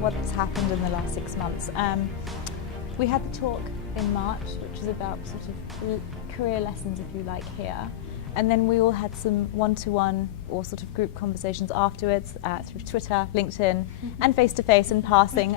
what's happened in the last 6 months. We had the talk in March, which was about sort of career lessons, if you like, here. And then we all had some one-to-one or sort of group conversations afterwards through Twitter, LinkedIn, and face-to-face and passing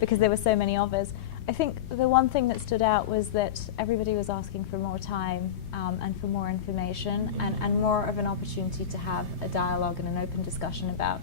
because there were so many of us. I think the one thing that stood out was that everybody was asking for more time and for more information and more of an opportunity to have a dialogue and an open discussion about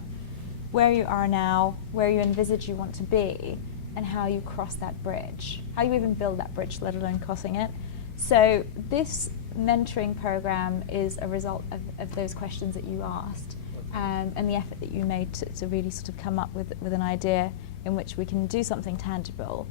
where you are now, where you envisage you want to be, and how you cross that bridge, how you even build that bridge, let alone crossing it. So this mentoring program is a result of those questions that you asked and the effort that you made to really sort of come up with an idea in which we can do something tangible.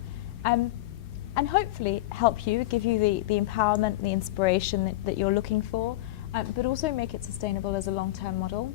And hopefully help you, give you the empowerment, the inspiration that you're looking for, but also make it sustainable as a long-term model.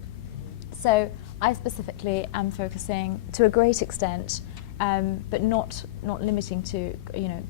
So I specifically am focusing to a great extent, but not limiting to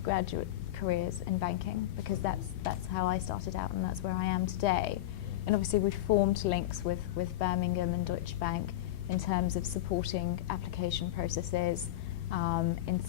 graduate careers in banking, because that's how I started out and that's where I am today. And obviously we've formed links with Birmingham and Deutsche Bank in terms of supporting application processes, in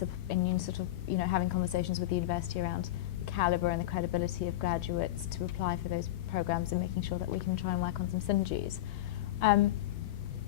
sort of having conversations with the university around the calibre and the credibility of graduates to apply for those programmes and making sure that we can try and work on some synergies.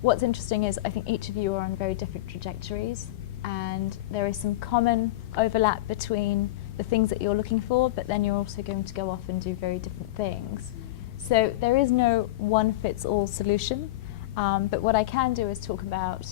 What's interesting is I think each of you are on very different trajectories, and there is some common overlap between the things that you're looking for, but then you're also going to go off and do very different things. So there is no one-fits-all solution, but what I can do is talk about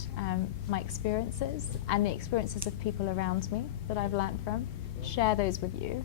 my experiences and the experiences of people around me that I've learned from, share those with you,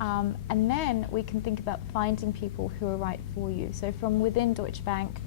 and then we can think about finding people who are right for you. So from within Deutsche Bank,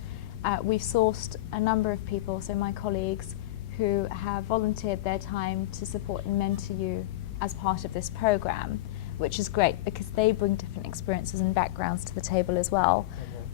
we've sourced a number of people, so my colleagues, who have volunteered their time to support and mentor you as part of this program, which is great because they bring different experiences and backgrounds to the table as well.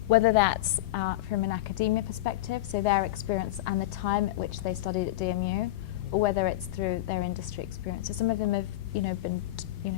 Whether that's from an academia perspective, so their experience and the time at which they studied at DMU, or whether it's through their industry experience. So some of them have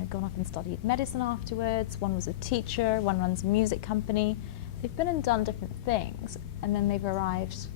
gone off and studied medicine afterwards. One was a teacher, one runs a music company. They've been and done different things, and then they've arrived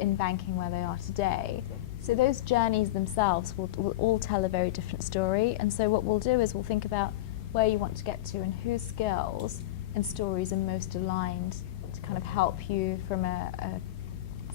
in banking where they are today. So those journeys themselves will all tell a very different story, and so what we'll do is we'll think about where you want to get to and whose skills and stories are most aligned to kind of help you from a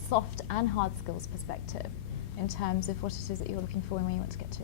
soft and hard skills perspective in terms of what it is that you're looking for and where you want to get to.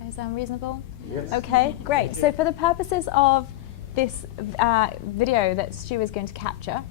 Okay, sound reasonable? Yes. Okay, great. So for the purposes of this video that Stu is going to capture,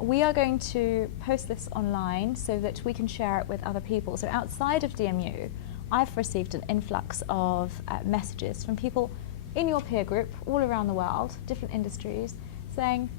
we are going to post this online so that we can share it with other people. So outside of DMU, I've received an influx of messages from people in your peer group all around the world, different industries, saying,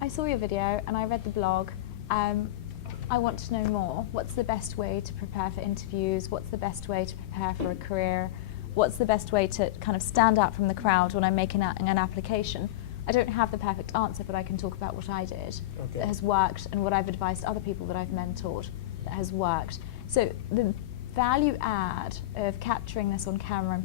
I saw your video and I read the blog, I want to know more. What's the best way to prepare for interviews? What's the best way to prepare for a career? What's the best way to kind of stand out from the crowd when I'm making an application? I don't have the perfect answer, but I can talk about what I did that has worked and what I've advised other people that I've mentored that has worked. So the value add of capturing this on camera and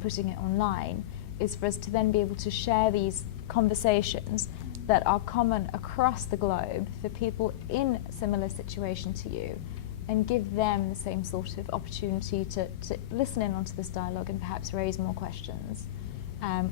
putting it online is for us to then be able to share these conversations that are common across the globe for people in a similar situation to you, and give them the same sort of opportunity to listen in onto this dialogue and perhaps raise more questions.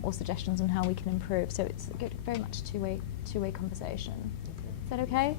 Or suggestions on how we can improve. So it's very much a two-way conversation. Is that okay?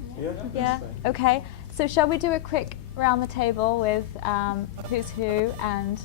Yeah. Okay. So shall we do a quick round the table with who's who and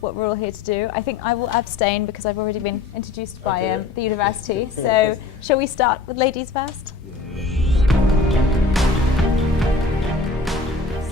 what we're all here to do? I think I will abstain because I've already been introduced by the university. So shall we start with ladies first?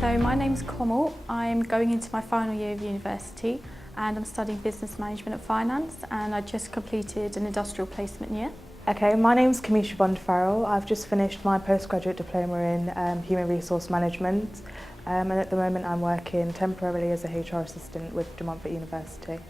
So my name's Komal. I'm going into my final year of university, and I'm studying business management and finance, and I just completed an industrial placement year. Okay, my name's Kamisha Bond-Farrell. I've just finished my postgraduate diploma in human resource management, and at the moment I'm working temporarily as a HR assistant with De Montfort University.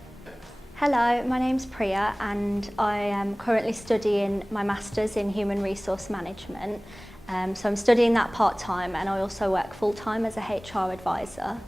Hello, my name's Priya, and I am currently studying my Masters in Human Resource Management. So I'm studying that part-time, and I also work full-time as a HR advisor.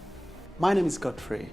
My name is Godfrey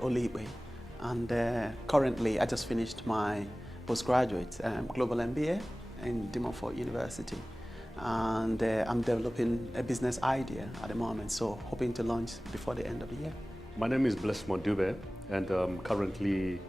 Olibe, and currently I just finished my postgraduate global MBA in De Montfort University, and I'm developing a business idea at the moment, so hoping to launch before the end of the year. My name is Bless Mondube, and I'm currently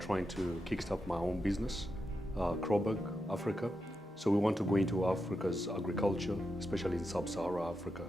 trying to kickstart my own business, Kroberg, Africa. So we want to go into Africa's agriculture, especially in Sub-Saharan Africa.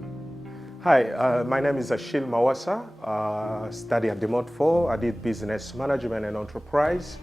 Hi, my name is Achille Mawasa. Study at DMU 4. I did business management and enterprise.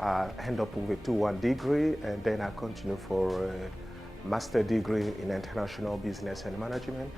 I end up with a 2-1 degree, and then I continue for a master degree in international business and management.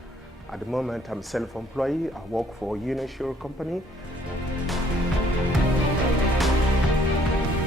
At the moment, I'm self-employed. I work for a Unisure company.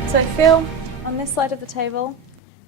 So Phil, on this side of the table,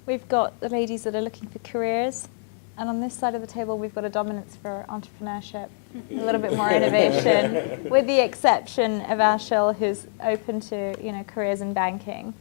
we've got the ladies that are looking for careers. And on this side of the table, we've got a dominance for entrepreneurship, a little bit more innovation, with the exception of Achille, who's open to careers in banking.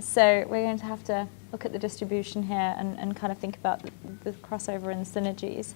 So we're going to have to look at the distribution here and kind of think about the crossover and the synergies.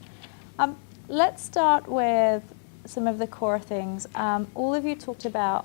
Let's start with some of the core things. All of you talked about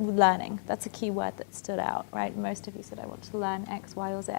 learning. That's a key word that stood out, right? Most of you said, I want to learn X, Y, or Z.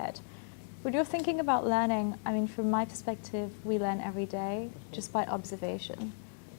When you're thinking about learning, I mean, from my perspective, we learn every day just by observation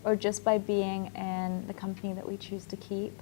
or just by being in the company that we choose to keep.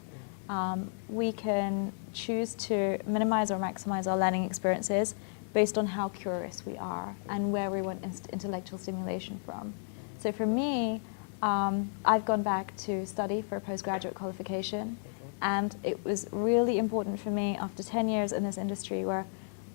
We can choose to minimize or maximize our learning experiences based on how curious we are and where we want intellectual stimulation from. So for me, I've gone back to study for a postgraduate qualification, and it was really important for me after 10 years in this industry where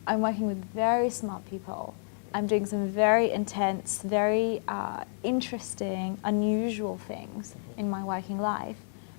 I'm working with very smart people. I'm doing some very intense, very interesting, unusual things in my working life,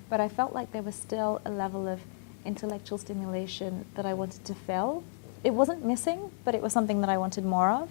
but I felt like there was still a level of intellectual stimulation that I wanted to fill. It wasn't missing, but it was something that I wanted more of.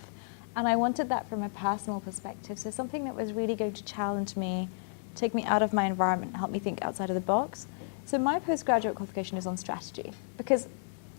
And I wanted that from a personal perspective, so something that was really going to challenge me, take me out of my environment, help me think outside of the box. So my postgraduate qualification is on strategy, because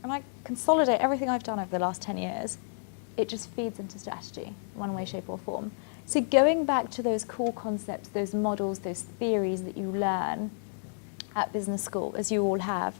when I consolidate everything I've done over the last 10 years, it just feeds into strategy, one way, shape, or form. So going back to those core concepts, those models, those theories that you learn at business school, as you all have,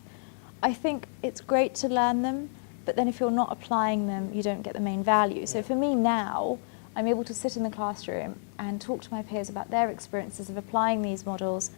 I think it's great to learn them, but then if you're not applying them, you don't get the main value. So for me now, I'm able to sit in the classroom and talk to my peers about their experiences of applying these models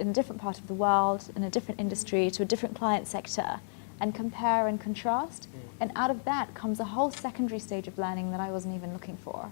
in a different part of the world, in a different industry, to a different client sector, and compare and contrast. And out of that comes a whole secondary stage of learning that I wasn't even looking for.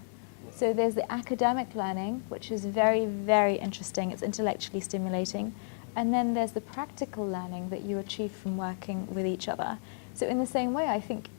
So there's the academic learning, which is very, very interesting. It's intellectually stimulating. And then there's the practical learning that you achieve from working with each other. So in the same way, I think,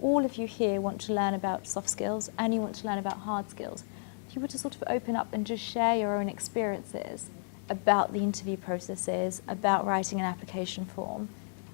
all of you here want to learn about soft skills and you want to learn about hard skills. If you were to sort of open up and just share your own experiences about the interview processes, about writing an application form,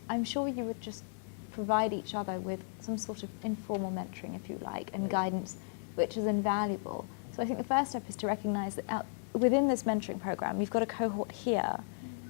I'm sure you would just provide each other with some sort of informal mentoring, if you like, and guidance, which is invaluable. So I think the first step is to recognize that within this mentoring program, you've got a cohort here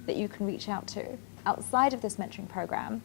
that you can reach out to. Outside of this mentoring program,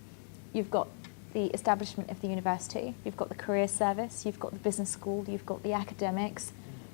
you've got the establishment of the university, you've got the career service, you've got the business school, you've got the academics,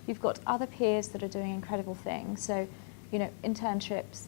you've got other peers that are doing incredible things. So, internships,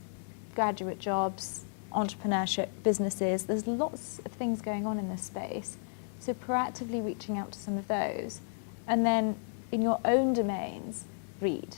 graduate jobs, entrepreneurship, businesses, there's lots of things going on in this space. So proactively reaching out to some of those. And then in your own domains, read.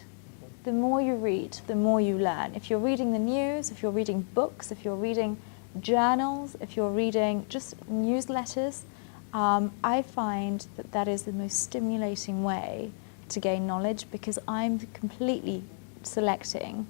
The more you read, the more you learn. If you're reading the news, if you're reading books, if you're reading journals, if you're reading just newsletters, I find that that is the most stimulating way to gain knowledge, because I'm completely selecting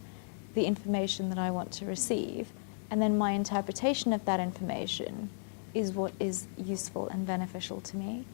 the information that I want to receive, and then my interpretation of that information is what is useful and beneficial to me.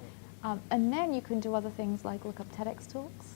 And then you can do other things like look up TEDx talks.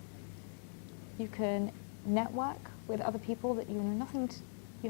You can network with other people that you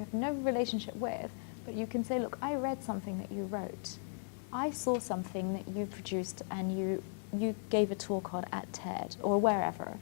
have no relationship with, but you can say, look, I read something that you wrote. I saw something that you produced and you gave a talk on at TED or wherever.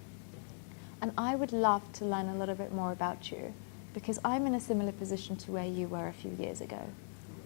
And I would love to learn a little bit more about you, because I'm in a similar position to where you were a few years ago.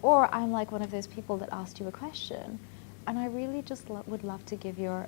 Or I'm like one of those people that asked you a question, and I really just would love to get your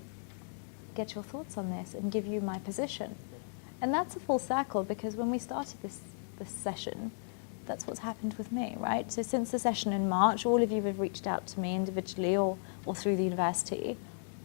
thoughts on this and give you my position. And that's a full circle, because when we started this session, that's what's happened with me, right? So since the session in March, all of you have reached out to me individually or through the university.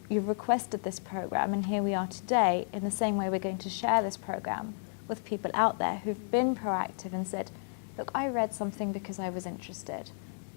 You've requested this program, and here we are today. In the same way, we're going to share this program with people out there who've been proactive and said, look, I read something because I was interested,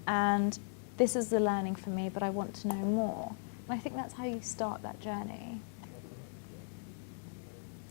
and this is the learning for me, but I want to know more. And I think that's how you start that journey.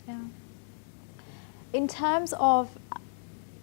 Yeah. In terms of,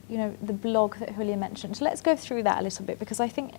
the blog that Julia mentioned, let's go through that a little bit, because I think,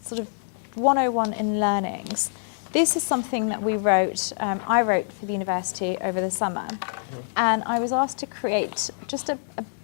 sort of 101 in learnings. This is something that we wrote, I wrote for the university over the summer, and I was asked to create just a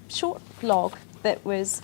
short blog that was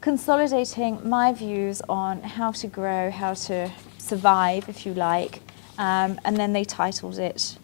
consolidating my views on how to grow, how to survive, if you like, and then they titled it,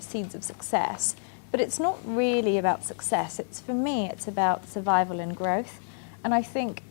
Seeds of Success. But it's not really about success. For me, it's about survival and growth. And I think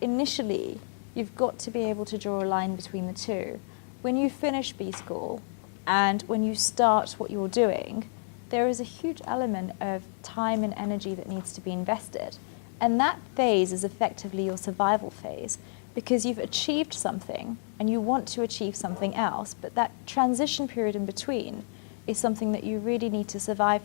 initially, you've got to be able to draw a line between the two. When you finish B School and when you start what you're doing, there is a huge element of time and energy that needs to be invested. And that phase is effectively your survival phase, because you've achieved something and you want to achieve something else, but that transition period in between is something that you really need to survive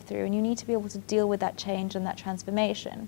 through, and you need to be able to deal with that change and that transformation.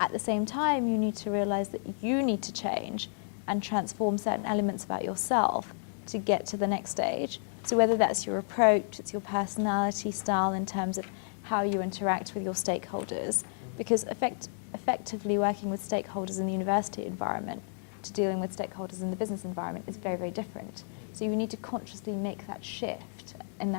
At the same time, you need to realize that you need to change and transform certain elements about yourself to get to the next stage. So whether that's your approach, it's your personality style in terms of how you interact with your stakeholders, because effectively working with stakeholders in the university environment to dealing with stakeholders in the business environment is very, very different. So you need to consciously make that shift in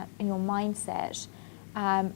your mindset and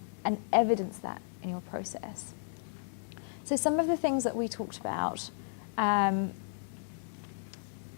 evidence that in your process. So some of the things that we talked about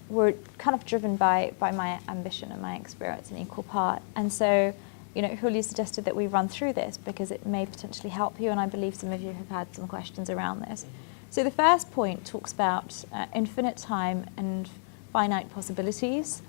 were kind of driven by my ambition and my experience in equal part. And so, Julia suggested that we run through this because it may potentially help you, and I believe some of you have had some questions around this. So the first point talks about infinite time and finite possibilities.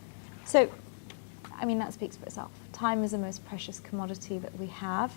So, that speaks for itself. Time is the most precious commodity that we have.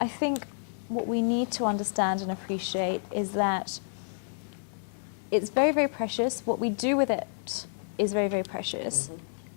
I think what we need to understand and appreciate is that it's very, very precious. What we do with it is very, very precious.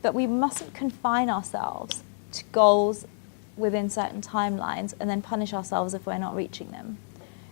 But we mustn't confine ourselves to goals within certain timelines and then punish ourselves if we're not reaching them.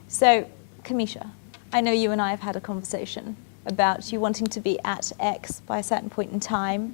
So, Kamisha, I know you and I have had a conversation about you wanting to be at X by a certain point in time,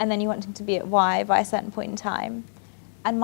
and then you wanting to be at Y by a certain point in time. And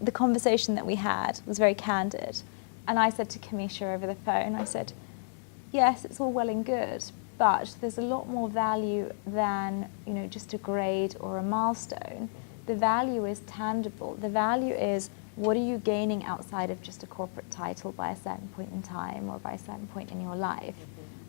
the conversation that we had was very candid. And I said to Kamisha over the phone, I said, yes, it's all well and good, but there's a lot more value than, just a grade or a milestone. The value is tangible. The value is, what are you gaining outside of just a corporate title by a certain point in time or by a certain point in your life?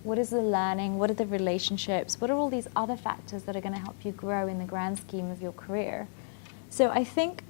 What is the learning? What are the relationships? What are all these other factors that are going to help you grow in the grand scheme of your career? So I think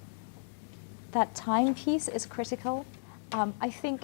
that time piece is critical. I think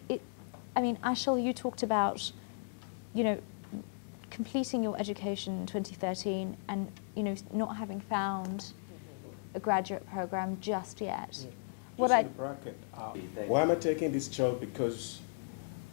Ashil, you talked about, completing your education in 2013 and, not having found a graduate program just yet. Just in bracket, why am I taking this job? Because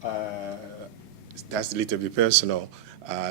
that's a little bit personal.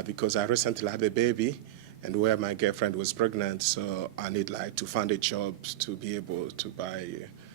Because I recently had a baby, and where my girlfriend was pregnant, so I need to find a job to be able to buy.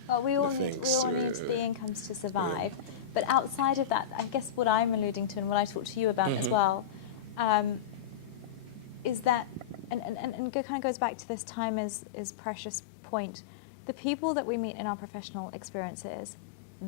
Well, we all need the incomes to survive. Yeah. But outside of that, I guess what I'm alluding to and what I talked to you about as well, is that, and it kind of goes back to this time is precious point. The people that we meet in our professional experiences,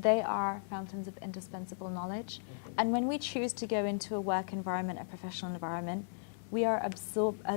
they are fountains of indispensable knowledge. And when we choose to go into a work environment, a professional environment, we are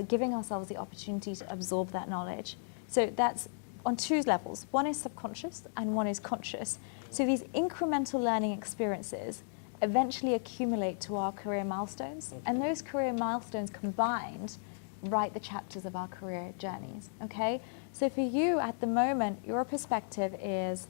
giving ourselves the opportunity to absorb that knowledge. So that's on two levels. One is subconscious and one is conscious. So these incremental learning experiences eventually accumulate to our career milestones, and those career milestones combined write the chapters of our career journeys, okay? So for you at the moment, your perspective is,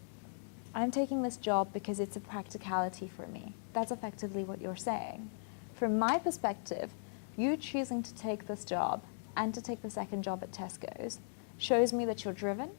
I'm taking this job because it's a practicality for me. That's effectively what you're saying. From my perspective, you choosing to take this job and to take the second job at Tesco's shows me that you're driven.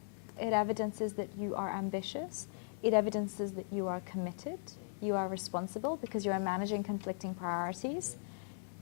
It evidences that you are ambitious. It evidences that you are committed. You are responsible because you are managing conflicting priorities.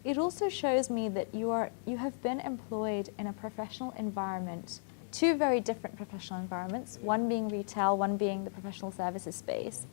It also shows me that you have been employed in a professional environment, two very different professional environments, one being retail, one being the professional services space,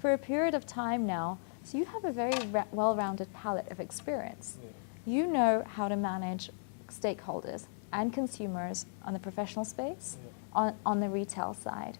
for a period of time now, So you have a very well-rounded palette of experience. You know how to manage stakeholders and consumers on the professional space, on the retail side.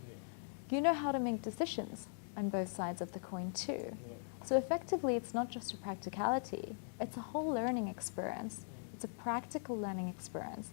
You know how to make decisions on both sides of the coin too. So effectively, it's not just a practicality, it's a whole learning experience. It's a practical learning experience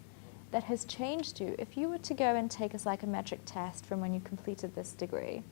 that has changed you. If you were to go and take a psychometric test from when you completed this degree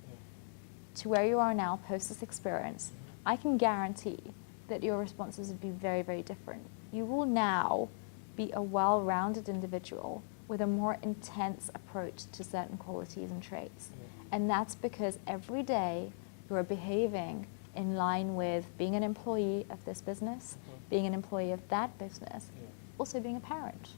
to where you are now post this experience, I can guarantee that your responses would be very, very different. You will now be a well-rounded individual with a more intense approach to certain qualities and traits. And that's because every day you are behaving in line with being an employee of this business, being an employee of that business, also being a parent,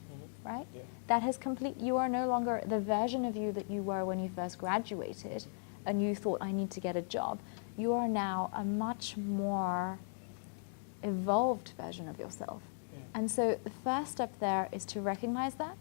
right? That has you are no longer the version of you that you were when you first graduated and you thought, I need to get a job. You are now a much more evolved version of yourself. And so the first step there is to recognize that,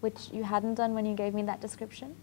which you hadn't done when you gave me that description.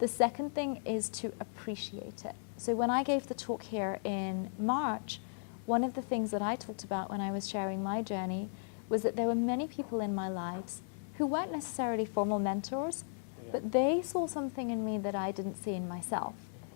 The second thing is to appreciate it. So when I gave the talk here in March, one of the things that I talked about when I was sharing my journey was that there were many people in my lives who weren't necessarily formal mentors, but they saw something in me that I didn't see in myself.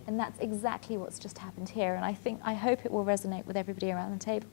And that's exactly what's just happened here. And I hope it will resonate with everybody around the table.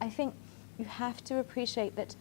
I think you have to appreciate that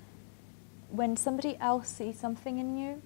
when somebody else sees something in you,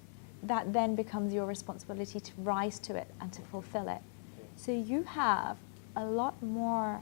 that then becomes your responsibility to rise to it and to fulfill it. So you have a lot more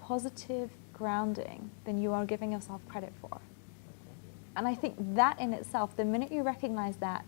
positive grounding than you are giving yourself credit for. And I think that in itself, the minute you recognize that,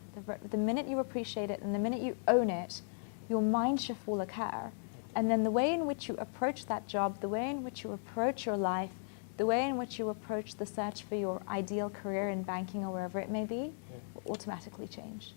the minute you appreciate it and the minute you own it, your mind shift will occur. And then the way in which you approach that job, the way in which you approach your life, the way in which you approach the search for your ideal career in banking or wherever it may be, will automatically change.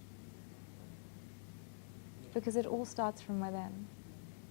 Because it all starts from within,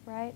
right?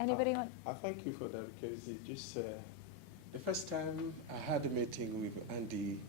Anybody want? I thank you for that, because it just, the first time I had a meeting with Andy,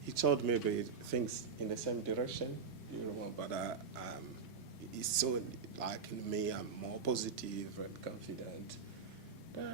he told me about things in the same direction, you know, but it's so like in me, I'm more positive and confident.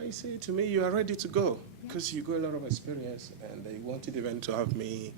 He said to me, you are ready to go, because you got a lot of experience, and they wanted even to have me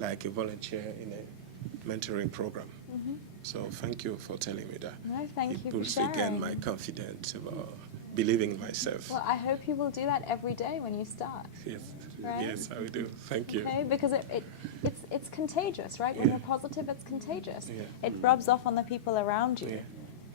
like a volunteer in a mentoring program. So thank you for telling me that. No, thank you for It boosts sharing. again my confidence about believing in myself. Well, I hope you will do that every day when you start. Yes, Right? yes, I will do. Thank you. Okay, because it's contagious, right? When Yeah. you're positive, it's contagious. Yeah. It rubs off on the people around you. Yeah.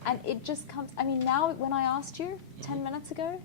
And it just comes, I mean, now when I asked you 10 minutes ago,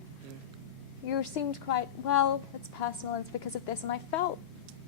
you seemed quite, well, it's personal, it's because of this. And I felt,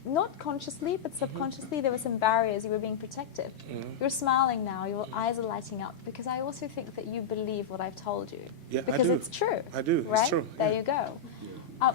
not consciously, but subconsciously, there were some barriers. You were being protective. You're smiling now. Your eyes are lighting up. Because I also think that you believe what I've told you. Yeah, because I do. it's true. I do. Right? It's true. There Yeah. you go.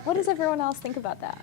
What does everyone else think about that?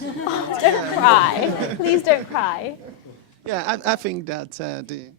Don't cry. Please don't cry. Yeah, I think that the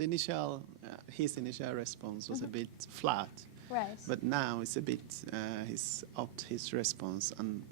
initial, his initial response was a bit flat. Right. But now it's a bit, he's upped his response, and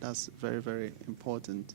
that's very, very important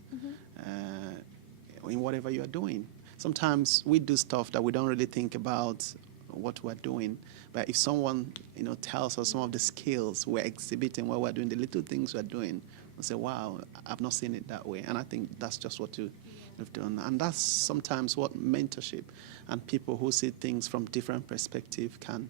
in whatever you are doing. Sometimes we do stuff that we don't really think about what we're doing, but if someone tells us some of the skills we're exhibiting while we're doing, the little things we're doing, we'll say, wow, I've not seen it that way. And I think that's just what you've done. And that's sometimes what mentorship and people who see things from different perspectives can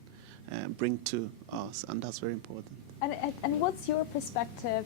bring to us, and that's very important. And what's your perspective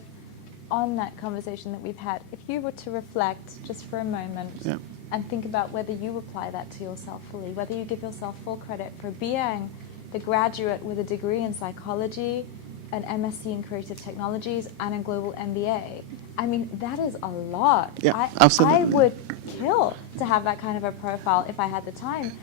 on that conversation that we've had? If you were to reflect just for a moment and think about whether you apply that to yourself fully, whether you give yourself full credit for being the graduate with a degree in psychology, an MSc in creative technologies, and a global MBA. I mean, that is a lot. Yeah, absolutely. I would kill to have that kind of a profile if I had the time.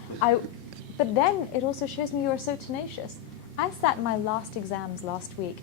But then it also shows me you are so tenacious. I sat my last exams last week,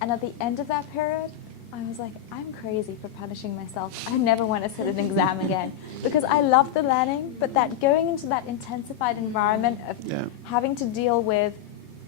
and at the end of that period, I was like, I'm crazy for punishing myself. I never want to sit an exam again. Because I love the learning, but that going into that intensified environment of having to deal with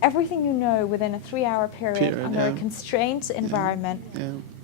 everything you know within a 3-hour period under a constrained environment,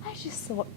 I just thought,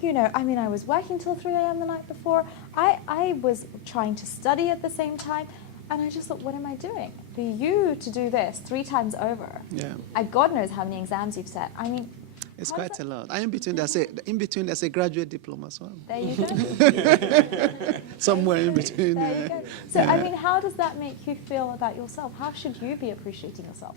I was working till 3 a.m. the night before. I was trying to study at the same time. And I just thought, what am I doing? For you to do this 3 times over, Yeah. God knows how many exams you've set. I mean, It's how does quite a that- lot. And in between there's a graduate diploma as well. There you go. Somewhere in between. There you go. So, I mean, how does that make you feel about yourself? How should you be appreciating yourself?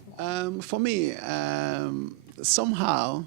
For me, somehow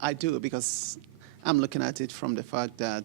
I do, because I'm looking at it from the fact that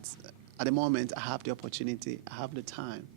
at the moment I have the opportunity, I have the time.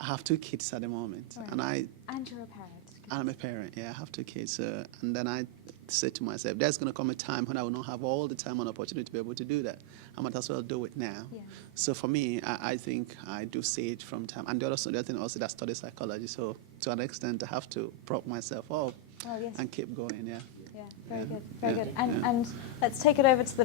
I have 2 kids at the moment, Right. and you're a parent. I'm a parent. Yeah, I have 2 kids, and then I said to myself, there's going to come a time when I will not have all the time and opportunity to be able to do that. I might as well do it now. Yeah. So for me, I think I do see it from time. And the other thing also that I study psychology, so to an extent I have to prop myself up Oh, yes. and keep going. Yeah. Yeah, very Yeah. good, very Yeah. good. And, Yeah. and let's take it over to the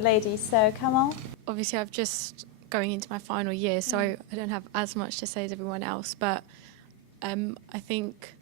ladies. So, Kamal. Obviously, I've just going into my final year, so I don't have as much to say as everyone else. But I think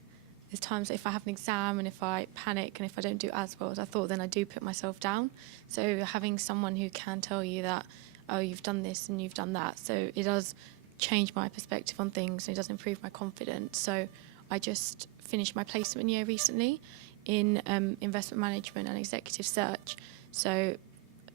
there's times that if I have an exam and if I panic and if I don't do as well as I thought, then I do put myself down. So having someone who can tell you that, oh, you've done this and you've done that, so it does change my perspective on things and it does improve my confidence. So I just finished my placement year recently in investment management and executive search. So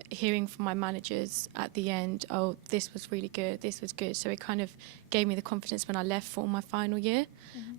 hearing from my managers at the end, oh, this was really good, this was good. So it kind of gave me the confidence when I left for my final year.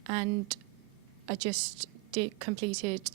And I just completed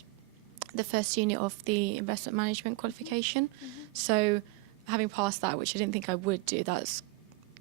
the first unit of the investment management qualification. So having passed that, which I didn't think I would do, that's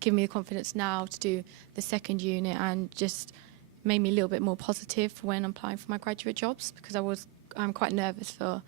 given me the confidence now to do the second unit and just made me a little bit more positive when applying for my graduate jobs, because I'm quite nervous for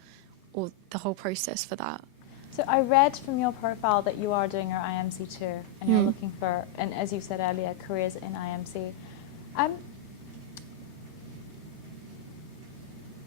the whole process for that. So I read from your profile that you are doing your IMC too, and you're looking for, and as you said earlier, careers in IMC.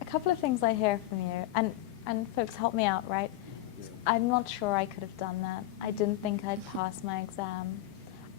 A couple of things I hear from you, and folks help me out, right? I'm not sure I could have done that. I didn't think I'd pass my exam.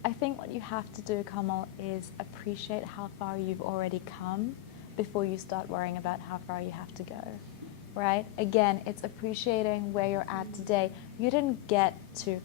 I think what you have to do, Kamal, is appreciate how far you've already come before you start worrying about how far you have to go, right? Again, it's appreciating where you're at today. You didn't get to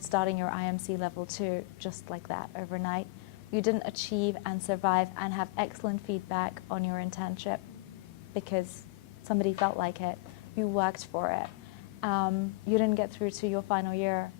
starting your IMC level 2 just like that overnight. You didn't achieve and survive and have excellent feedback on your internship because somebody felt like it. You worked for it. You didn't get through to your final year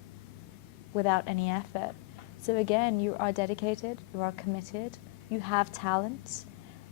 without any effort. So again, you are dedicated, you are committed, you have talent,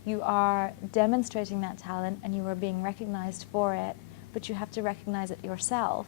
you are demonstrating that talent and you are being recognized for it, but you have to recognize it yourself.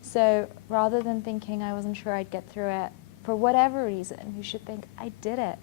So rather than thinking I wasn't sure I'd get through it, for whatever reason, you should think I did it.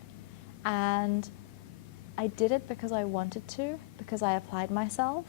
And I did it because I wanted to, because I applied myself,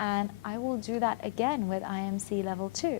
and I will do that again with IMC level 2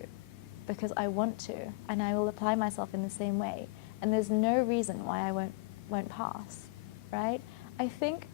because I want to, and I will apply myself in the same way. And there's no reason why I won't pass, right? I think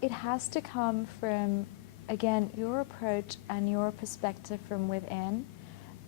it has to come from, again, your approach and your perspective from within.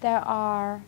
There are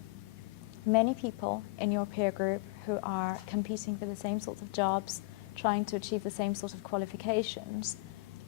many people in your peer group who are competing for the same sorts of jobs, trying to achieve the same sort of qualifications,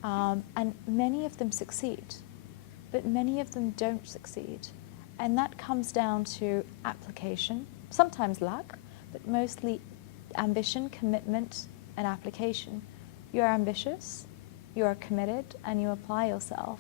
and many of them succeed, but many of them don't succeed. And that comes down to application, sometimes luck, but mostly ambition, commitment, and application. You're ambitious, you are committed, and you apply yourself.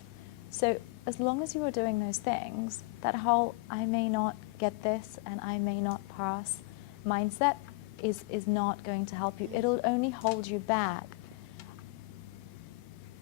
So as long as you are doing those things, that whole I may not get this and I may not pass mindset is not going to help you. It'll only hold you back.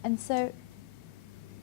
And so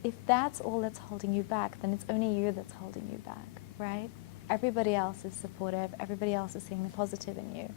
if that's all that's holding you back, then it's only you that's holding you back, right? Everybody else is supportive, everybody else is seeing the positive in you.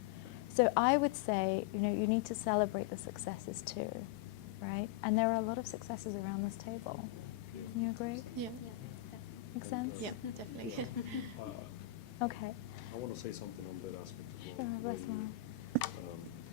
So I would say, you need to celebrate the successes too, right? And there are a lot of successes around this table. Can you agree? Yeah. Make sense? Yeah, definitely. Okay. I want to say something on that aspect as well. Sure, bless Mom.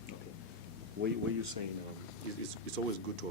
Okay. What you're saying, it's always good to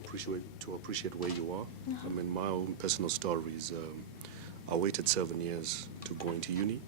appreciate where you are. I mean, my own personal story is I waited 7 years to go into uni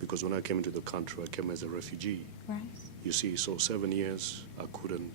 because when I came into the country, I came as a refugee. Right. You see, so 7 years I couldn't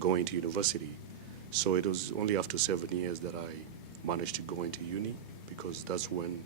go into university. So it was only after 7 years that I managed to go into uni because that's when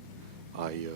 I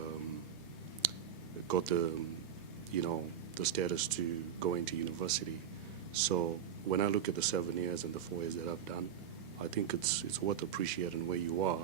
got the status to go into university. So when I look at the 7 years and the 4 years that I've done, I think it's worth appreciating where you are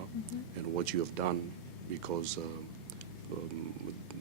and what you have done, because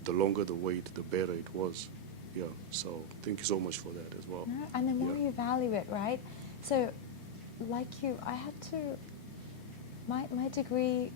the longer the wait, the better it was. Yeah, so thank you so much for that as well. No, and the more you value it, right? So, like you, I had to, my degree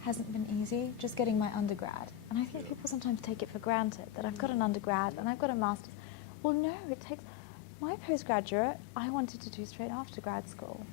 hasn't been easy, just getting my undergrad. And I think people sometimes take it for granted that I've got an undergrad and I've got a master's. Well, no, it takes, my postgraduate, I wanted to do straight after grad school.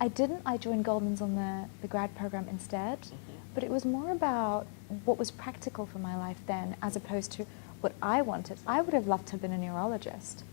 I didn't, I joined Goldman's on the grad program instead, but it was more about what was practical for my life then, as opposed to what I wanted. I would have loved to have been a neurologist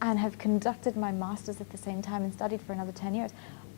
and have conducted my master's at the same time and studied for another 10 years.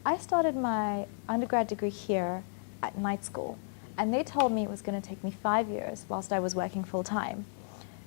I started my undergrad degree here at night school, and they told me it was going to take me 5 years whilst I was working full time.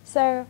So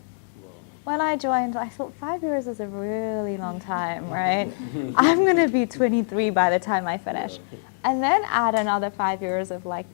when I joined, I thought 5 years is a really long time, right? I'm going to be 23 by the time I finish. And then add another 5 years of like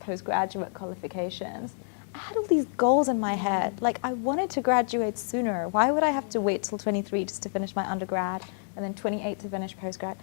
postgraduate qualifications. I had all these goals in my head. Like, I wanted to graduate sooner. Why would I have to wait till 23 just to finish my undergrad and then 28 to finish postgrad?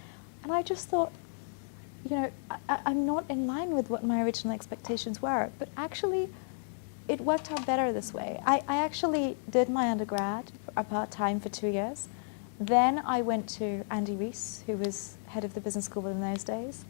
And I just thought, you know, I'm not in line with what my original expectations were. But actually, it worked out better this way. I actually did my undergrad part-time for 2 years. Then I went to Andy Rees, who was head of the business school in those days.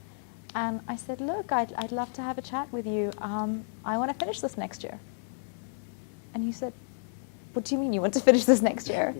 And I said, look, I'd love to have a chat with you. I want to finish this next year. And he said, what do you mean you want to finish this next year?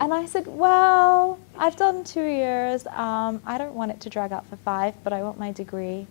And I said, well, I've done 2 years. I don't want it to drag out for 5, but I want my degree.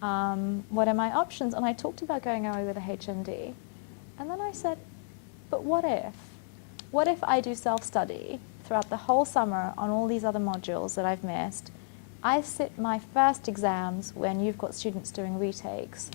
What are my options? And I talked about going away with a HND. And then I said, but what if? What if I do self-study throughout the whole summer on all these other modules that I've missed? I sit my first exams when you've got students doing retakes,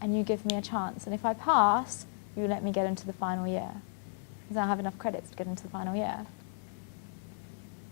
and you give me a chance. And if I pass, you let me get into the final year, because I don't have enough credits to get into the final year.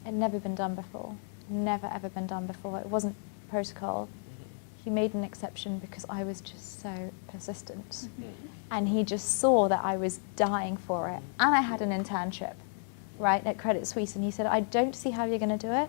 It had never been done before. Never, ever been done before. It wasn't protocol. He made an exception because I was just so persistent. And he just saw that I was dying for it. And I had an internship, right, at Credit Suisse. And he said, I don't see how you're going to do it.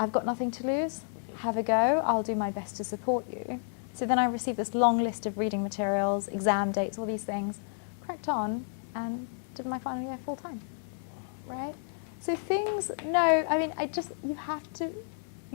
I've got nothing to lose. Have a go. I'll do my best to support you. So then I received this long list of reading materials, exam dates, all these things, cracked on, and did my final year full time, right? So things, no, I mean, you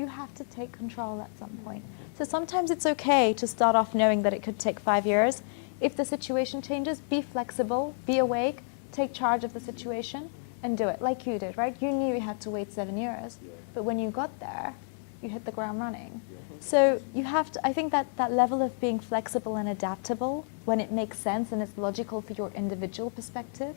have to take control at some point. So sometimes it's okay to start off knowing that it could take 5 years. If the situation changes, be flexible, be awake, take charge of the situation, and do it like you did, right? You knew you had to wait 7 years, but when you got there, you hit the ground running. So you have to, I think that level of being flexible and adaptable when it makes sense and it's logical for your individual perspective,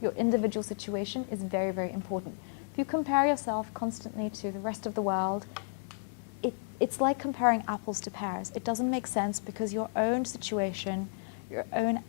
your individual situation is very, very important. If you compare yourself constantly to the rest of the world, it's like comparing apples to pears. It doesn't make sense because your own situation, your own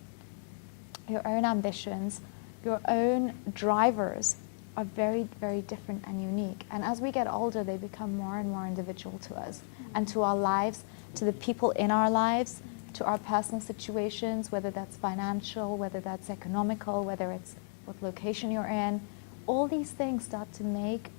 ambitions, your own drivers are very, very different and unique. And as we get older, they become more and more individual to us and to our lives, to the people in our lives, to our personal situations, whether that's financial, whether that's economical, whether it's what location you're in. All these things start to make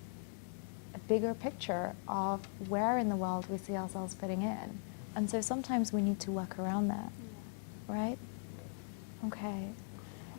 a bigger picture of where in the world we see ourselves fitting in. And so sometimes we need to work around that, right? Okay.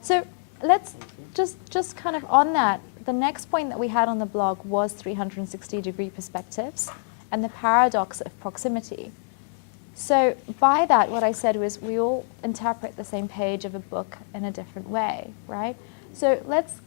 So let's just kind of on that, the next point that we had on the blog was 360-degree perspectives and the paradox of proximity. So by that, what I said was we all interpret the same page of a book in a different way, right? So let's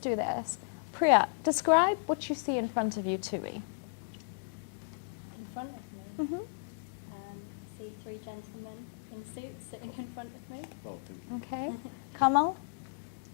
do this. Priya, describe what you see in front of you to me. In front of me? See 3 gentlemen in suits sitting in front of me. Oh, thank you. Okay. Kamal?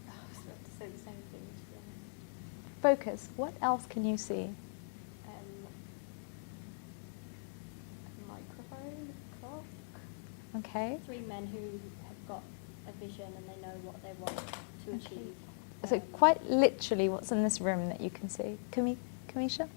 I was about to say the same thing, to be honest. Focus. What else can you see? A microphone, a clock. Okay. 3 men who have got a vision and they know what they want to achieve. So quite literally what's in this room that you can see. Kamisha?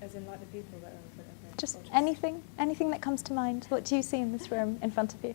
As in like the people that are in front of me? Just anything that comes to mind. What do you see in this room in front of you?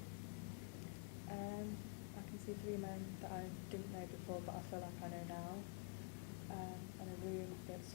I can see 3 men that I didn't know before, but I feel like I know now.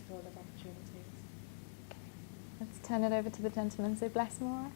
explore those opportunities. Let's turn it over to the gentleman. So Blessmore.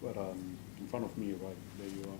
Well, in front of me, right, there you are,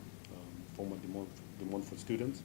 former De Montfort student.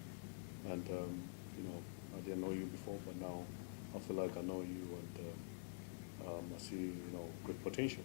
And, I didn't know you before, but now I feel like I know you, and I see, great potential.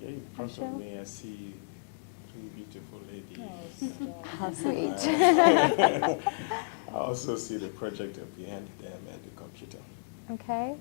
Yeah, in front of me, I see three beautiful ladies. How sweet. I also see the projector behind them and the computer. Okay.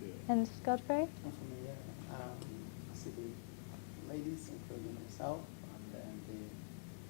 Yeah. And Godfrey? And for me, I see the ladies, including myself, and then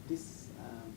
this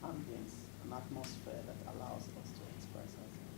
ambience, an atmosphere that allows us to express ourselves.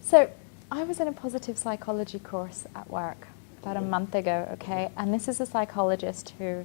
So I was in a positive psychology course at work about a month ago, okay? And this is a psychologist who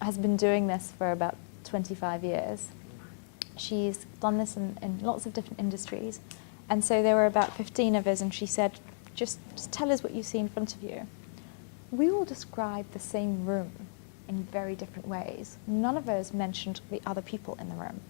has been doing this for about 25 years. She's done this in lots of different industries. And so there were about 15 of us, and she said, just tell us what you see in front of you. We all describe the same room in very different ways. None of us mentioned the other people in the room.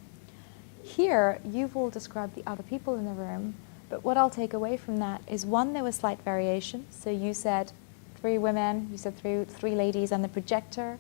Here, you've all described the other people in the room, but what I'll take away from that is, one, there was slight variation. So you said 3 women, you said three ladies and the projector.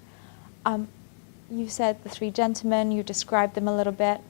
You said the 3 gentlemen, you described them a little bit.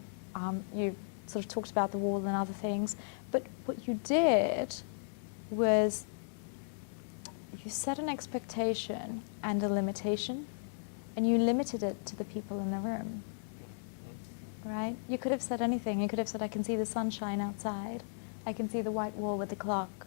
You sort of talked about the wall and other things. But what you did was you set an expectation and a limitation, and you limited it to the people in the room. Right? You could have said anything. You could have said, I can see the sunshine outside. I can see the white wall with the clock.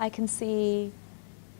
I can see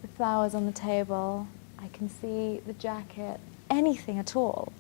the flowers on the table. I can see the jacket. Anything at all.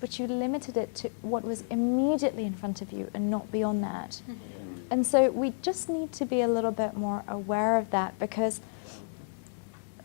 But you limited it to what was immediately in front of you and not beyond that. And so we just need to be a little bit more aware of that, because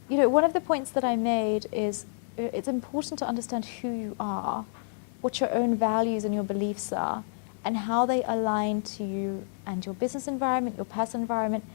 one of the points that I made is it's important to understand who you are, what your own values and your beliefs are, and how they align to you and your business environment, your personal environment.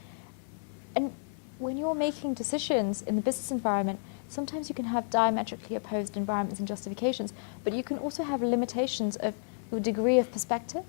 And when you're making decisions in the business environment, sometimes you can have diametrically opposed environments and justifications, but you can also have limitations of your degree of perspective.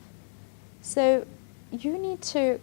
So you need to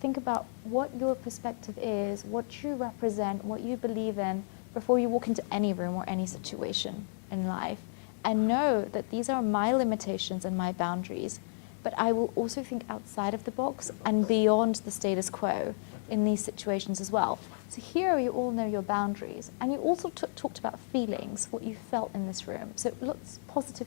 think about what your perspective is, what you represent, what you believe in, before you walk into any room or any situation in life. And know that these are my limitations and my boundaries, but I will also think outside of the box and beyond the status quo in these situations as well. So here you all know your boundaries, and you also talked about feelings, what you felt in this room. So lots of positive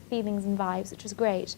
feelings and vibes, which was great,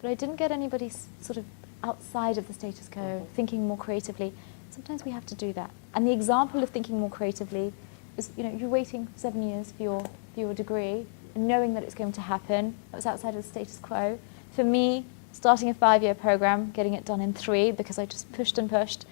but I didn't get anybody sort of outside of the status quo, thinking more creatively. Sometimes we have to do that. And the example of thinking more creatively is, you're waiting 7 years for your degree, and knowing that it's going to happen. That was outside of the status quo. For me, starting a 5-year program, getting it done in 3 because I just pushed and pushed.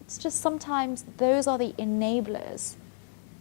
It's just sometimes those are the enablers,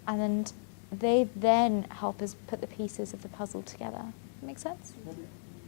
and they then help us put the pieces of the puzzle together. Make sense?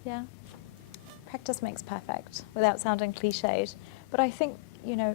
Yeah. Practice makes perfect, without sounding cliched. But I think,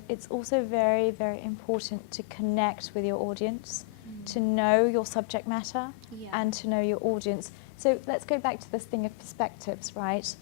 it's also very, very important to connect with your audience, to know your subject matter, and to know your audience. So let's go back to this thing of perspectives, right?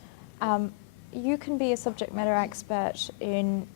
You can be a subject matter expert in,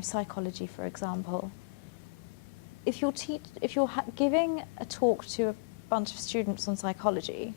psychology, for example. If you're giving a talk to a bunch of students on psychology,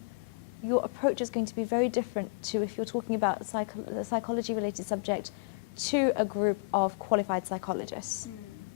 your approach is going to be very different to if you're talking about a psychology-related subject to a group of qualified psychologists,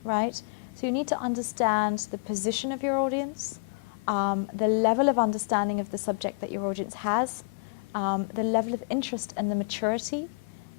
right? So you need to understand the position of your audience, the level of understanding of the subject that your audience has, the level of interest and the maturity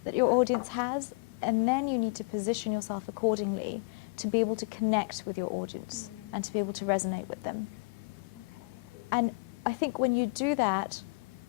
that your audience has, and then you need to position yourself accordingly to be able to connect with your audience and to be able to resonate with them. And I think when you do that,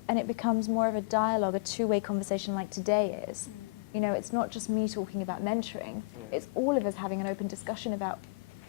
and it becomes more of a dialogue, a two-way conversation like today is, it's not just me talking about mentoring, it's all of us having an open discussion about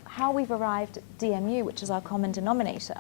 how we've arrived at DMU, which is our common denominator,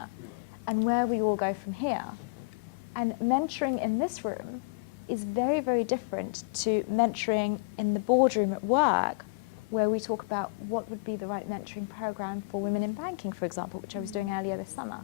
and where we all go from here. And mentoring in this room is very, very different to mentoring in the boardroom at work, where we talk about what would be the right mentoring program for women in banking, for example, which I was doing earlier this summer.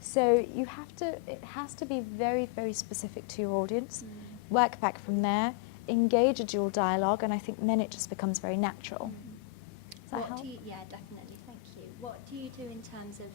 So it has to be very, very specific to your audience. Work back from there. engage a dual dialogue, and I think then it just becomes very natural. Does that help? Yeah, definitely, thank you. What do you do in terms of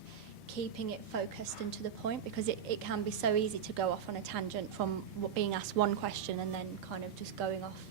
keeping it focused and to the point? Because it can be so easy to go off on a tangent from being asked one question and then kind of just going off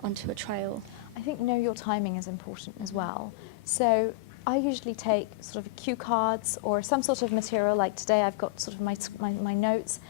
onto a trail. I think know your timing is important as well. So I usually take sort of cue cards or some sort of material, like today I've got sort of my notes,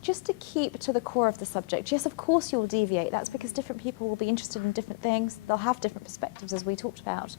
just to keep to the core of the subject. Yes, of course you'll deviate. That's because different people will be interested in different things. They'll have different perspectives, as we talked about.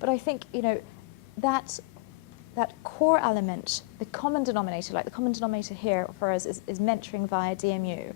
But I think, you know, that core element, the common denominator, like the common denominator here for us is mentoring via DMU,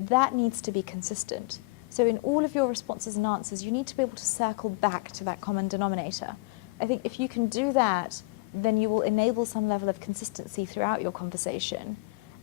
that needs to be consistent. So in all of your responses and answers, you need to be able to circle back to that common denominator. I think if you can do that, then you will enable some level of consistency throughout your conversation.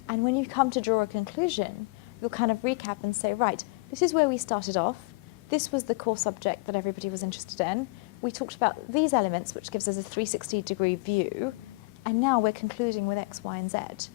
And when you come to draw a conclusion, you'll kind of recap and say, right, this is where we started off. This was the core subject that everybody was interested in. We talked about these elements, which gives us a 360-degree view. And now we're concluding with X, Y, and Z,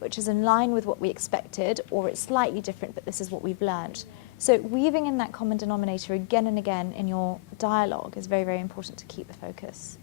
which is in line with what we expected, or it's slightly different, but this is what we've learned. So weaving in that common denominator again and again in your dialogue is very, very important to keep the focus.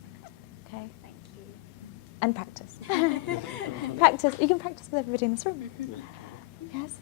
Okay? Thank you. And practice. Practice. You can practice with everybody in this room. Yes?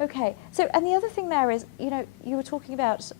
Okay. So, and the other thing there is, you know, you were talking about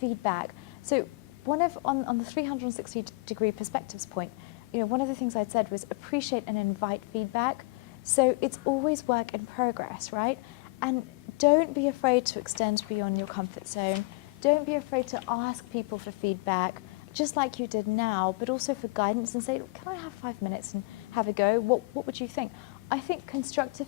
feedback. So on the 360-degree perspectives point, you know, one of the things I'd said was appreciate and invite feedback. So it's always work in progress, right? And don't be afraid to extend beyond your comfort zone. Don't be afraid to ask people for feedback, just like you did now, but also for guidance and say, can I have 5 minutes and have a go? What would you think? I think constructive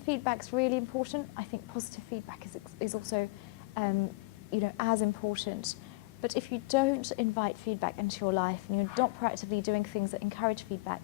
feedback is really important. I think positive feedback is also, you know, as important. But if you don't invite feedback into your life and you're not proactively doing things that encourage feedback,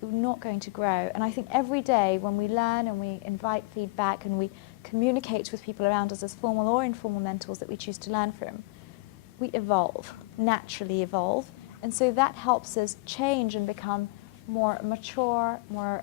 you're not going to grow. And I think every day when we learn and we invite feedback and we communicate with people around us as formal or informal mentors that we choose to learn from, we evolve, naturally evolve. And so that helps us change and become more mature, more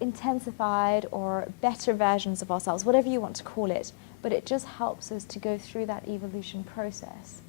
intensified or better versions of ourselves, whatever you want to call it. But it just helps us to go through that evolution process,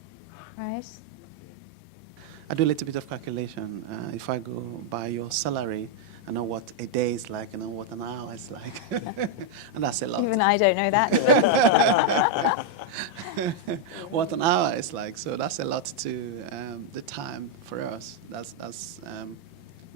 right? I do a little bit of calculation. If I go by your salary, I know what a day is like, I know what an hour is like. And that's a lot. Even I don't know that. What an hour is like. So that's a lot to the time for us.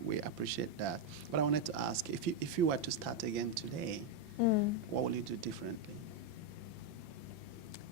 We appreciate that. But I wanted to ask, if you were to start again today, what will you do differently?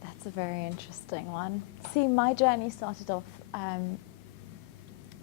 That's a very interesting one. See, my journey started off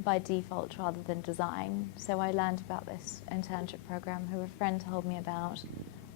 by default rather than design. So I learned about this internship program who a friend told me about.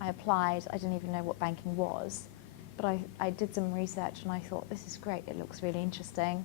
I applied. I didn't even know what banking was. But I did some research and I thought, this is great. It looks really interesting.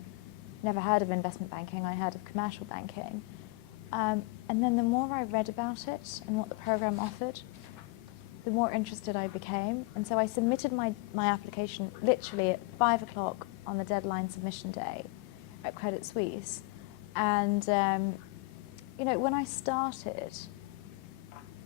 Never heard of investment banking. I heard of commercial banking. And then the more I read about it and what the program offered, the more interested I became. And so I submitted my application literally at 5 o'clock on the deadline submission day at Credit Suisse. And, you know, when I started,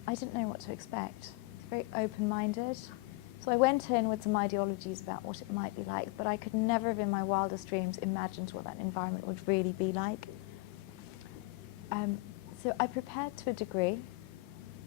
I didn't know what to expect. I was very open-minded. So I went in with some ideologies about what it might be like, but I could never have in my wildest dreams imagined what that environment would really be like. So I prepared to a degree,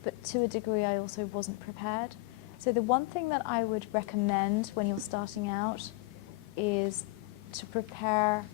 but to a degree I also wasn't prepared. So the one thing that I would recommend when you're starting out is to prepare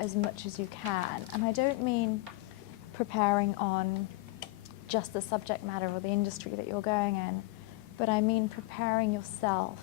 as much as you can. And I don't mean preparing on just the subject matter or the industry that you're going in, but I mean preparing yourself.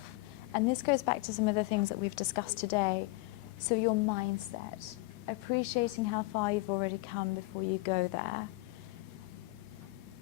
And this goes back to some of the things that we've discussed today. So your mindset, appreciating how far you've already come before you go there,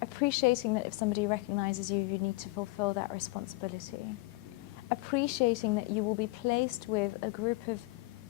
appreciating that if somebody recognizes you, you need to fulfill that responsibility, appreciating that you will be placed with a group of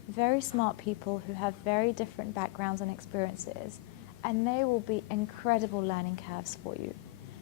very smart people who have very different backgrounds and experiences, and they will be incredible learning curves for you.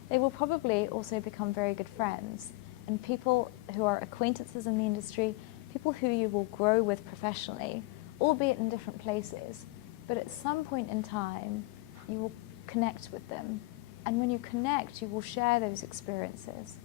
They will probably also become very good friends, and people who are acquaintances in the industry, people who you will grow with professionally, albeit in different places, but at some point in time, you will connect with them. And when you connect, you will share those experiences.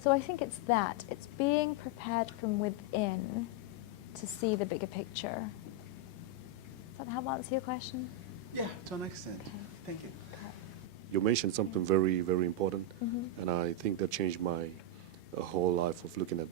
So I think it's that. It's being prepared from within to see the bigger picture. Does that help answer your question? Yeah, to an extent. Okay. Thank you. You mentioned something very, very important, Mm-hmm. and I think that changed my whole life of looking at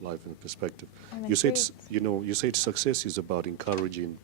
life in perspective. I'm You said, intrigued. you said success is about encouraging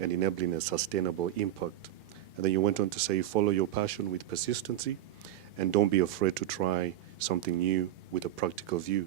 and enabling a sustainable impact, and then you went on to say follow your passion with persistency, and don't be afraid to try something new with a practical view.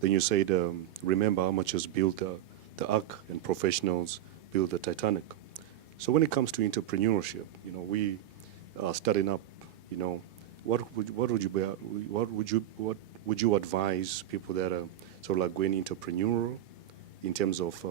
Then you said remember how much has built the Ark and professionals build the Titanic. So when it comes to entrepreneurship, we are starting up. What would you advise people that are sort of like going entrepreneurial in terms of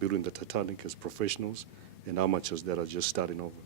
building the Titanic as professionals, and how much as that are just starting over?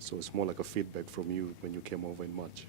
So it's more like a feedback from you when you came over in March.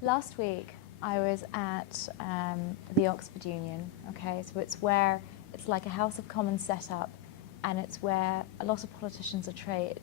Last week, I was at the Oxford Union, okay? So it's like a House of Commons setup, and it's where a lot of politicians are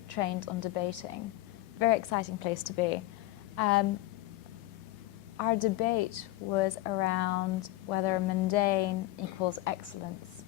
trained on debating. Very exciting place to be. Our debate was around whether mundane equals excellence.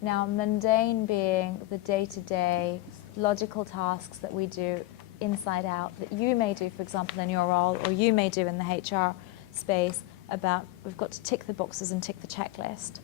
Now, mundane being the day-to-day logical tasks that we do inside out, that you may do, for example, in your role, or you may do in the HR space, about we've got to tick the boxes and tick the checklist.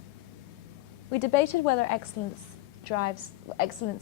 We debated whether excellence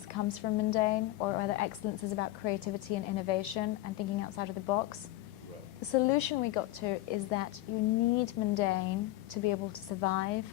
comes from mundane, or whether excellence is about creativity and innovation and thinking outside of the box. The solution we got to is that you need mundane to be able to survive.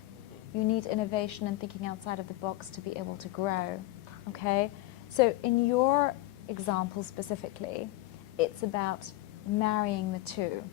You need innovation and thinking outside of the box to be able to grow, okay? So in your example specifically, it's about marrying the two,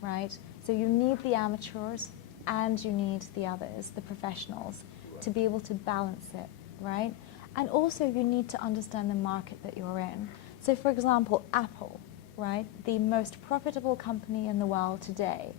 right? So you need the amateurs and you need the others, the professionals, to be able to balance it, right? And also you need to understand the market that you're in. So for example, Apple, right? The most profitable company in the world today.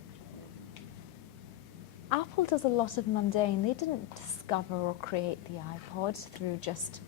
Apple does a lot of mundane. They didn't discover or create the iPod through just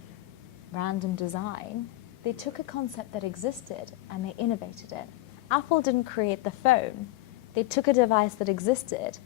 random design. They took a concept that existed and they innovated it. Apple didn't create the phone. They took a device that existed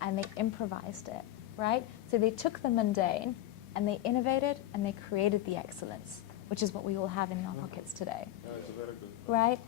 and they improvised it, right? So they took the mundane and they innovated and they created the excellence, which is what we all have in our pockets today. That's a very good point. Right?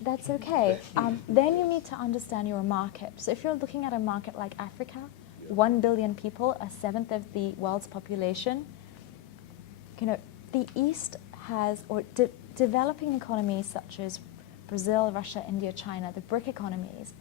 That's okay. Then you need to understand your market. So if you're looking at a market like Africa, 1 billion people, a seventh of the world's population, the East has, or developing economies such as Brazil, Russia, India, China, the BRIC economies,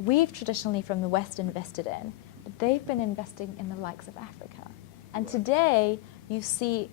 we've traditionally from the West invested in, but they've been investing in the likes of Africa. And today, you see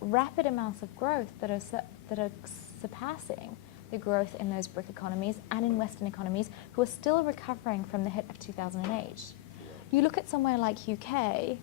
rapid amounts of growth that are surpassing the growth in those BRIC economies and in Western economies who are still recovering from the hit of 2008. You look at somewhere like UK,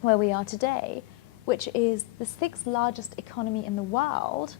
where we are today, which is the 6th largest economy in the world,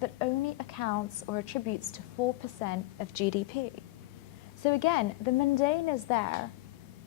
but only accounts or attributes to 4% of GDP. So again, the mundane is there,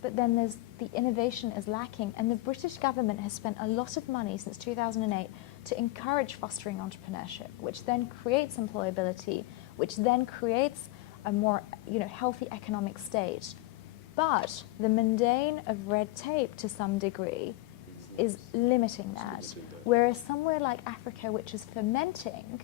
but then the innovation is lacking, and the British government has spent a lot of money since 2008 to encourage fostering entrepreneurship, which then creates employability, which then creates a more healthy economic state. But the mundane of red tape to some degree is limiting that. Whereas somewhere like Africa, which is fermenting,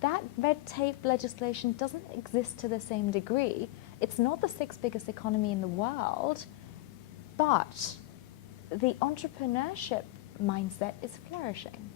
that red tape legislation doesn't exist to the same degree. It's not the 6th biggest economy in the world, but the entrepreneurship mindset is flourishing,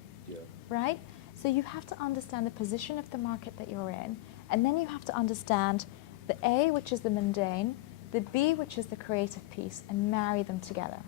right? So you have to understand the position of the market that you're in, and then you have to understand the A, which is the mundane, the B, which is the creative piece, and marry them together.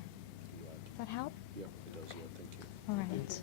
Does that help? Yeah, it does. Yeah, thank you. All right.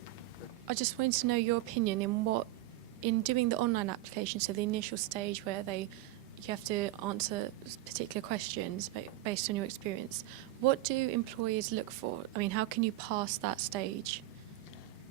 I just wanted to know your opinion in doing the online application, so the initial stage where you have to answer particular questions based on your experience. What do employers look for? I mean, how can you pass that stage?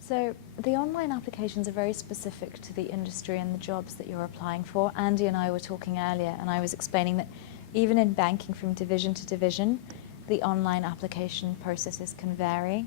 So the online applications are very specific to the industry and the jobs that you're applying for. Andy and I were talking earlier, and I was explaining that even in banking from division to division, the online application processes can vary.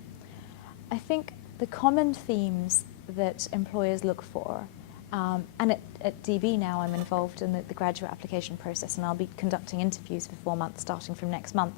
I think the common themes that employers look for, And at DB now I'm involved in the graduate application process, and I'll be conducting interviews for 4 months starting from next month.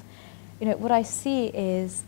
You know, what I see is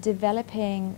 developing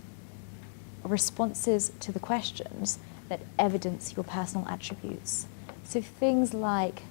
responses to the questions that evidence your personal attributes. So things like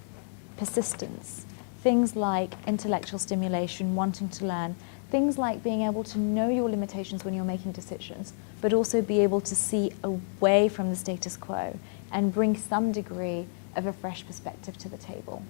persistence, things like intellectual stimulation, wanting to learn, things like being able to know your limitations when you're making decisions, but also be able to see away from the status quo and bring some degree of a fresh perspective to the table,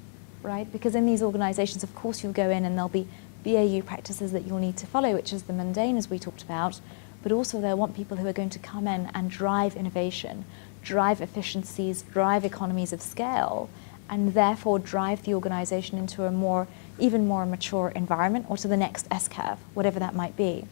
right? Because in these organizations, of course, you'll go in and there'll be BAU practices that you'll need to follow, which is the mundane, as we talked about, but also they'll want people who are going to come in and drive innovation, drive efficiencies, drive economies of scale, and therefore drive the organization into a even more mature environment, or to the next S-curve, whatever that might be.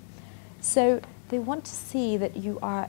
So they want to see that you are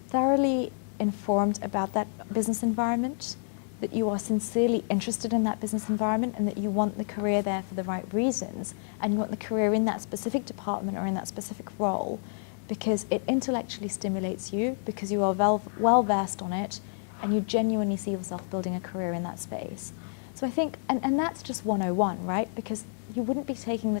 thoroughly informed about that business environment, that you are sincerely interested in that business environment, and that you want the career there for the right reasons, and you want the career in that specific department or in that specific role because it intellectually stimulates you, because you are well versed on it, and you genuinely see yourself building a career in that space. So I think, and that's just 101, right? Because you wouldn't be taking the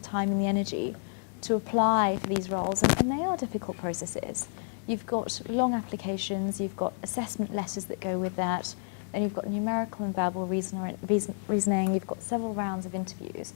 time and the energy to apply for these roles, and they are difficult processes. You've got long applications, you've got assessment letters that go with that, then you've got numerical and verbal reasoning, you've got several rounds of interviews.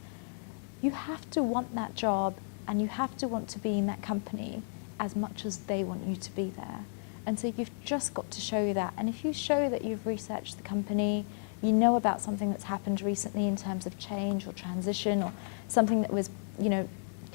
You have to want that job, and you have to want to be in that company as much as they want you to be there. And so you've just got to show that. And if you show that you've researched the company, you know about something that's happened recently in terms of change or transition, or something that was,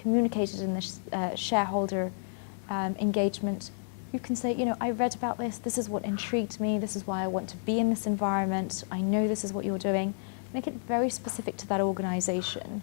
communicated in the shareholder engagement, you can say, I read about this, this is what intrigued me, this is why I want to be in this environment, I know this is what you're doing. Make it very specific to that organization,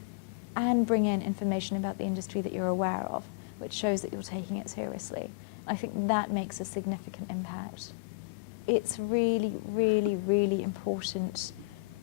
and bring in information about the industry that you're aware of, which shows that you're taking it seriously. I think that makes a significant impact. It's really, really, really important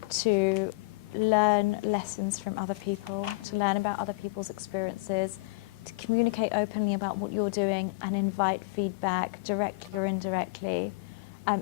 to learn lessons from other people, to learn about other people's experiences, to communicate openly about what you're doing and invite feedback directly or indirectly,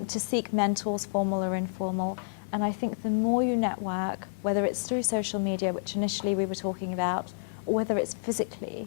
to seek mentors, formal or informal. And I think the more you network, whether it's through social media, which initially we were talking about, or whether it's physically,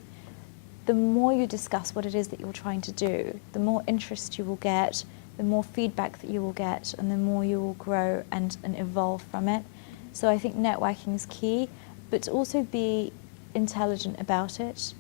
the more you discuss what it is that you're trying to do, the more interest you will get, the more feedback that you will get, and the more you will grow and evolve from it. So I think networking is key, but to also be intelligent about it.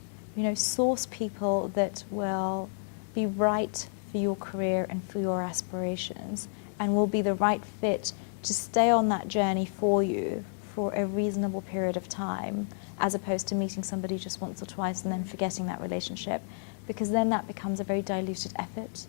Source people that will be right for your career and for your aspirations, and will be the right fit to stay on that journey for you for a reasonable period of time, as opposed to meeting somebody just once or twice and then forgetting that relationship, because then that becomes a very diluted effort.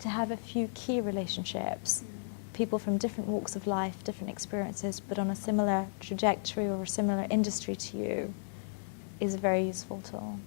To have a few key relationships, people from different walks of life, different experiences, but on a similar trajectory or a similar industry to you, is a very useful tool.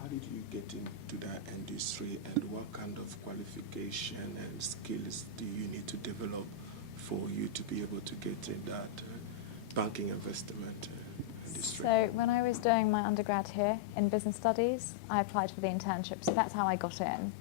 How did you get into that industry, and what kind of qualification and skills do you need to develop for you to be able to get in that banking investment industry? So when I was doing my undergrad here in business studies, I applied for the internship, so that's how I got in.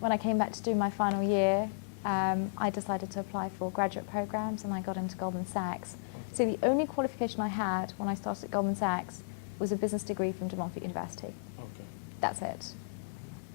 When I came back to do my final year, I decided to apply for graduate programs, and I got into Goldman Sachs. So the only qualification I had when I started at Goldman Sachs was a business degree from De Montfort University. Okay. That's it.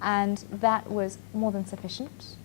And that was more than sufficient.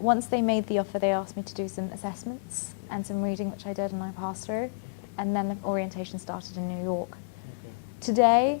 Once they made the offer, they asked me to do some assessments and some reading, which I did and I passed through. And then the orientation started in New York. Okay. Today,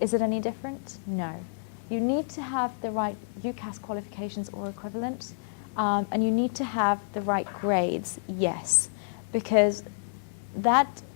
is it any different? No. You need to have the right UCAS qualifications or equivalent, and you need to have the right grades, yes, because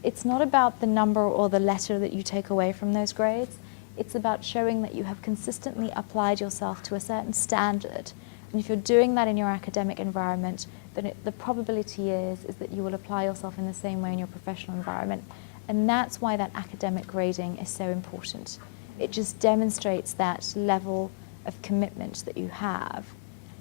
it's not about the number or the letter that you take away from those grades. It's about showing that you have consistently applied yourself to a certain standard. And if you're doing that in your academic environment, then the probability is that you will apply yourself in the same way in your professional environment. And that's why that academic grading is so important. It just demonstrates that level of commitment that you have,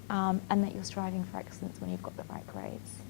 and that you're striving for excellence when you've got the right grades.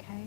Okay?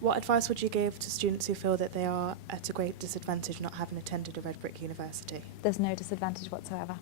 What advice would you give to students who feel that they are at a great disadvantage not having attended a red brick university? There's no disadvantage whatsoever.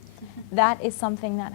That is something that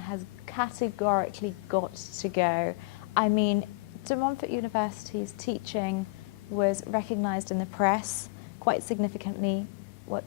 categorically got to go. I mean, De Montfort University's teaching was recognised in the press quite significantly,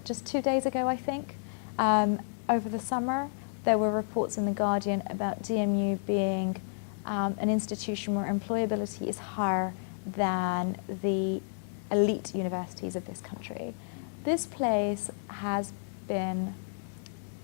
just 2 days ago, I think. Over the summer, there were reports in The Guardian about DMU being an institution where employability is higher than the elite universities of this country. This place has been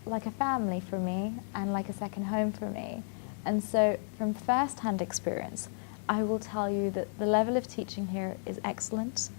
like a family for me and like a second home for me. And so from first-hand experience, I will tell you that the level of teaching here is excellent.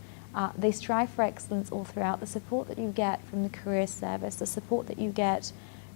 They strive for excellence all throughout. The support that you get from the career service, the support that you get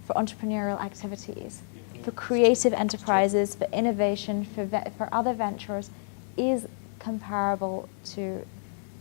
for entrepreneurial activities, for creative enterprises, for innovation, for other ventures is comparable to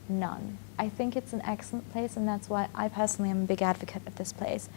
none. I think it's an excellent place, and that's why I personally am a big advocate of this place.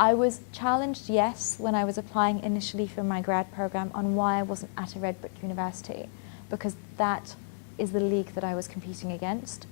I was challenged, yes, when I was applying initially for my grad program on why I wasn't at a red brick university, because that is the league that I was competing against.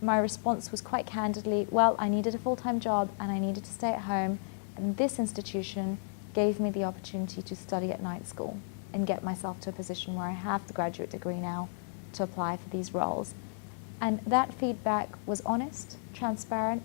My response was quite candidly, well, I needed a full-time job and I needed to stay at home, and this institution gave me the opportunity to study at night school and get myself to a position where I have the graduate degree now to apply for these roles. And that feedback was honest, transparent,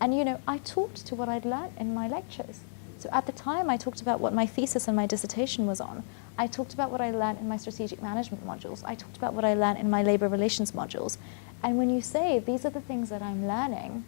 and you know, I talked to what I'd learned in my lectures. So at the time, I talked about what my thesis and my dissertation was on. I talked about what I learned in my strategic management modules. I talked about what I learned in my labor relations modules. And when you say, these are the things that I'm learning,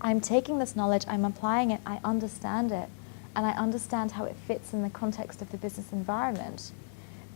I'm taking this knowledge, I'm applying it, I understand it, and I understand how it fits in the context of the business environment,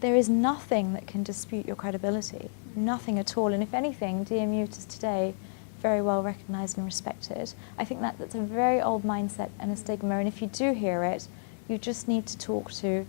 there is nothing that can dispute your credibility, nothing at all. And if anything, DMU is today very well recognized and respected. I think that's a very old mindset and a stigma, and if you do hear it, you just need to talk to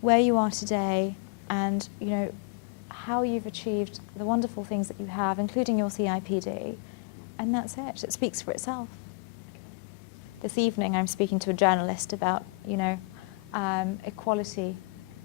where you are today and, you know, how you've achieved the wonderful things that you have, including your CIPD, and that's it. It speaks for itself. This evening I'm speaking to a journalist about, you know, equality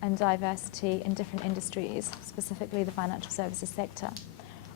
and diversity in different industries, specifically the financial services sector.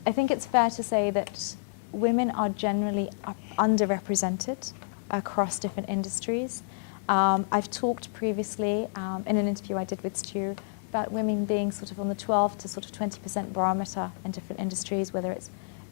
I think it's fair to say that women are generally underrepresented across different industries. I've talked previously in an interview I did with Stu about women being sort of on the 12 to sort of 20% barometer in different industries, whether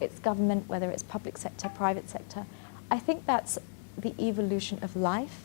it's government, whether it's public sector, private sector. I think that's the evolution of life,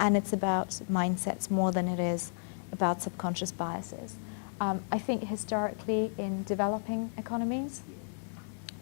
and it's about mindsets more than it is about subconscious biases. I think historically in developing economies,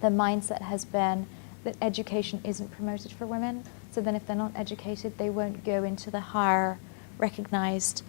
the mindset has been that education isn't promoted for women, so then if they're not educated, they won't go into the higher recognized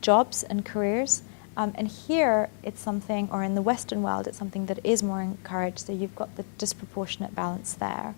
jobs and careers. And here it's something, or in the Western world, it's something that is more encouraged, so you've got the disproportionate balance there.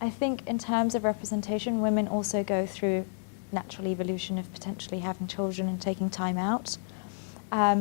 I think in terms of representation, women also go through natural evolution of potentially having children and taking time out.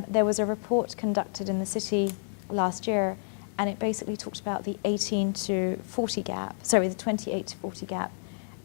There was a report conducted in the city last year, and it basically talked about the 18 to 40 gap, sorry, the 28 to 40 gap,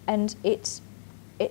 and it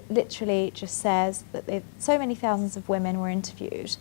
literally just says that so many thousands of women were interviewed,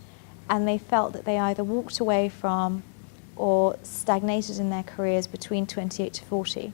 and they felt that they either walked away from or stagnated in their careers between 28 to 40.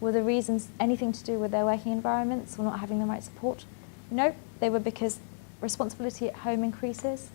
Were the reasons anything to do with their working environments or not having the right support? No, they were because responsibility at home increases,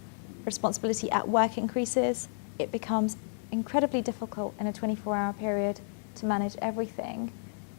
responsibility at work increases. It becomes incredibly difficult in a 24-hour period to manage everything.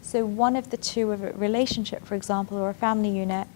So one of the two of a relationship, for example, or a family unit,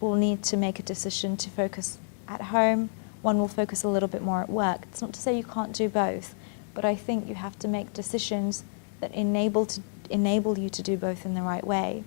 will need to make a decision to focus at home. One will focus a little bit more at work. It's not to say you can't do both, but I think you have to make decisions that enable you to do both in the right way.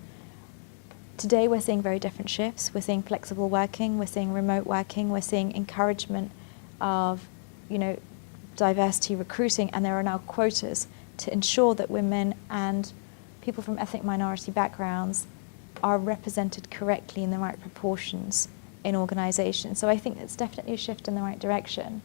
Today we're seeing very different shifts. We're seeing flexible working, we're seeing remote working, we're seeing encouragement of, you know, diversity recruiting, and there are now quotas to ensure that women and people from ethnic minority backgrounds are represented correctly in the right proportions in organisations. So I think it's definitely a shift in the right direction.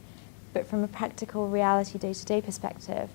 But from a practical reality day-to-day perspective,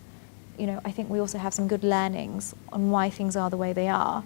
you know, I think we also have some good learnings on why things are the way they are.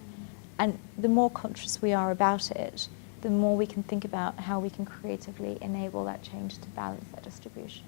And the more conscious we are about it, the more we can think about how we can creatively enable that change to balance that distribution.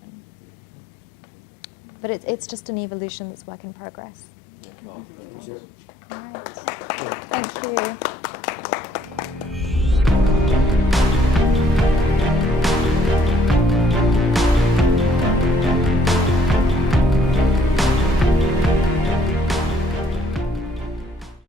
But it's just an evolution that's work in progress. All right. Thank you.